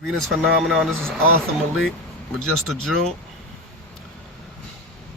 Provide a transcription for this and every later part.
Venus Phenomenon, this is Arthur Malik with Just a Jew.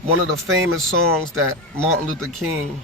One of the famous songs that Martin Luther King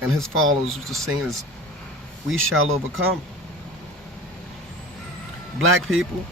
and his followers used to sing is "We Shall Overcome." Black people,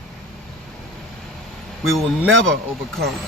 we will never overcome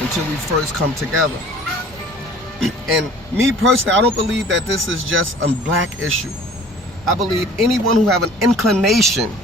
until we first come together. And me personally, I don't believe that this is just a black issue. I believe anyone who have an inclination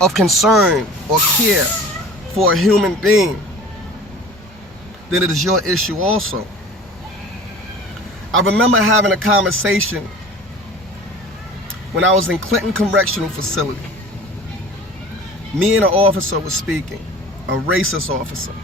of concern or care for a human being, then it is your issue also. I remember having a conversation when I was in Clinton Correctional Facility. Me and an officer was speaking, a racist officer.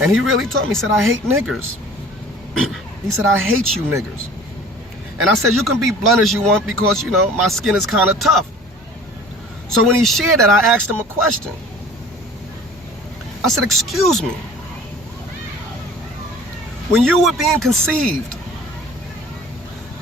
And he really told me, he said, "I hate niggers." He said, "I hate you niggers." And I said, "You can be blunt as you want because, you know, my skin is kind of tough." So when he shared that, I asked him a question. I said, "Excuse me, when you were being conceived,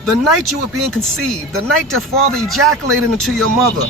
the night you were being conceived, the night your father ejaculated into your mother,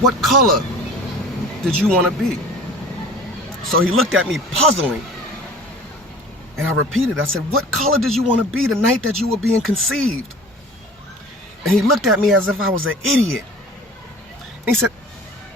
what color did you want to be?" So he looked at me puzzling. And I repeated, I said, "What color did you want to be the night that you were being conceived?" And he looked at me as if I was an idiot. And he said,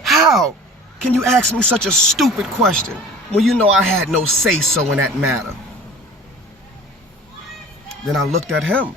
"How can you ask me such a stupid question when you know I had no say-so in that matter?" Then I looked at him,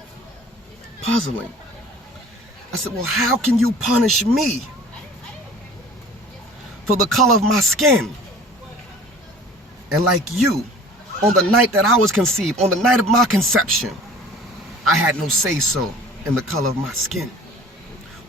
puzzling. I said, "Well, how can you punish me for the color of my skin? And like you, on the night that I was conceived, on the night of my conception, I had no say-so in the color of my skin.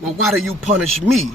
Well, why do you punish me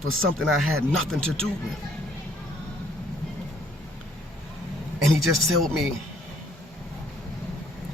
for something I had nothing to do with?" And he just told me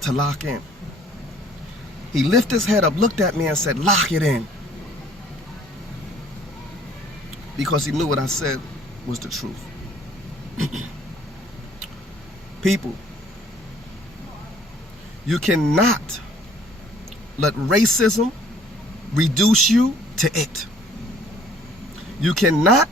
to lock in. He lifted his head up, looked at me and said, "Lock it in." Because he knew what I said was the truth. People, you cannot let racism reduce you to it. You cannot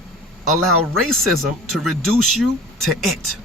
allow racism to reduce you to it.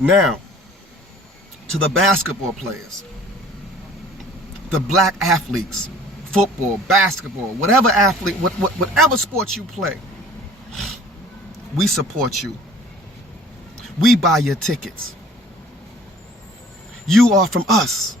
Now, to the basketball players, the black athletes, football, basketball, whatever athlete, whatever sport you play, we support you. We buy your tickets. You are from us.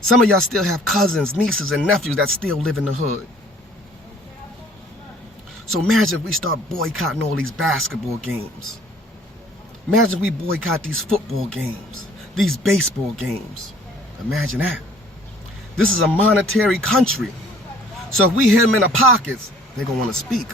Some of y'all still have cousins, nieces, and nephews that still live in the hood. So imagine if we start boycotting all these basketball games. Imagine if we boycott these football games, these baseball games. Imagine that. This is a monetary country. So if we hit them in the pockets, they're gonna wanna speak.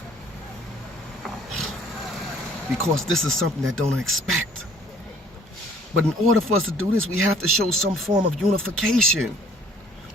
Because this is something that don't expect. But in order for us to do this, we have to show some form of unification.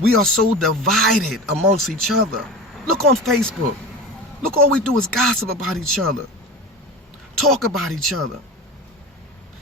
We are so divided amongst each other. Look on Facebook. Look, all we do is gossip about each other, talk about each other,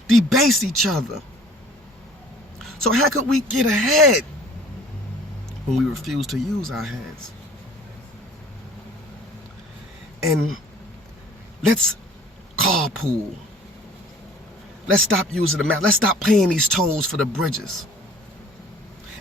debase each other. So how could we get ahead when we refuse to use our heads? And let's carpool. Let's stop using the map. Let's stop paying these tolls for the bridges.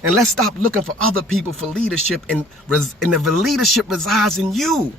And let's stop looking for other people for leadership, and the leadership resides in you.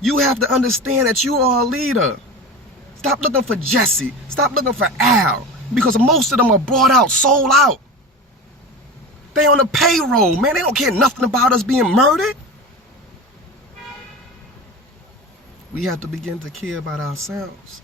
You have to understand that you are a leader. Stop looking for Jesse. Stop looking for Al. Because most of them are brought out, sold out. They on the payroll, man. They don't care nothing about us being murdered. We have to begin to care about ourselves.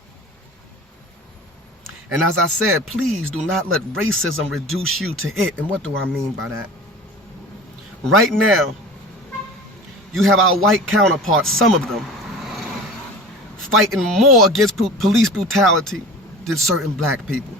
And as I said, please do not let racism reduce you to it. And what do I mean by that? Right now, you have our white counterparts, some of them, fighting more against police brutality than certain black people.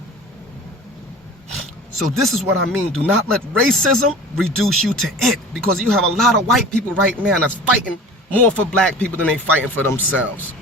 So this is what I mean. Do not let racism reduce you to it. Because you have a lot of white people right now that's fighting more for black people than they fighting for themselves.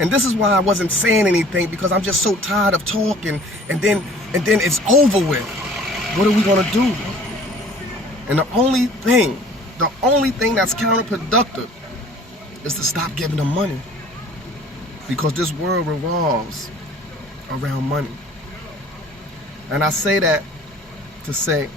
And this is why I wasn't saying anything, because I'm just so tired of talking and then it's over with. What are we gonna do? And the only thing that's counterproductive is to stop giving them money. Because this world revolves around money. And I say that to say,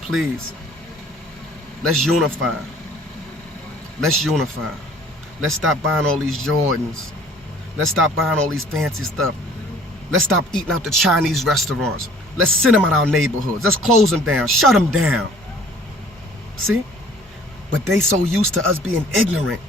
please, let's unify. Let's unify. Let's stop buying all these Jordans. Let's stop buying all these fancy stuff. Let's stop eating out the Chinese restaurants. Let's send them out our neighborhoods. Let's close them down. Shut them down. See? But they so used to us being ignorant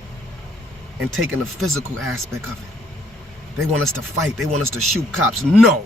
and taking the physical aspect of it. They want us to fight. They want us to shoot cops. No.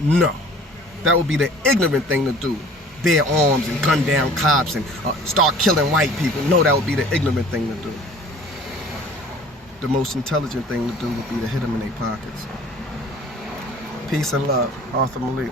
No. That would be the ignorant thing to do. Bear arms and gun down cops and start killing white people. No, that would be the ignorant thing to do. The most intelligent thing to do would be to hit them in their pockets. Peace and love. Arthur Malik.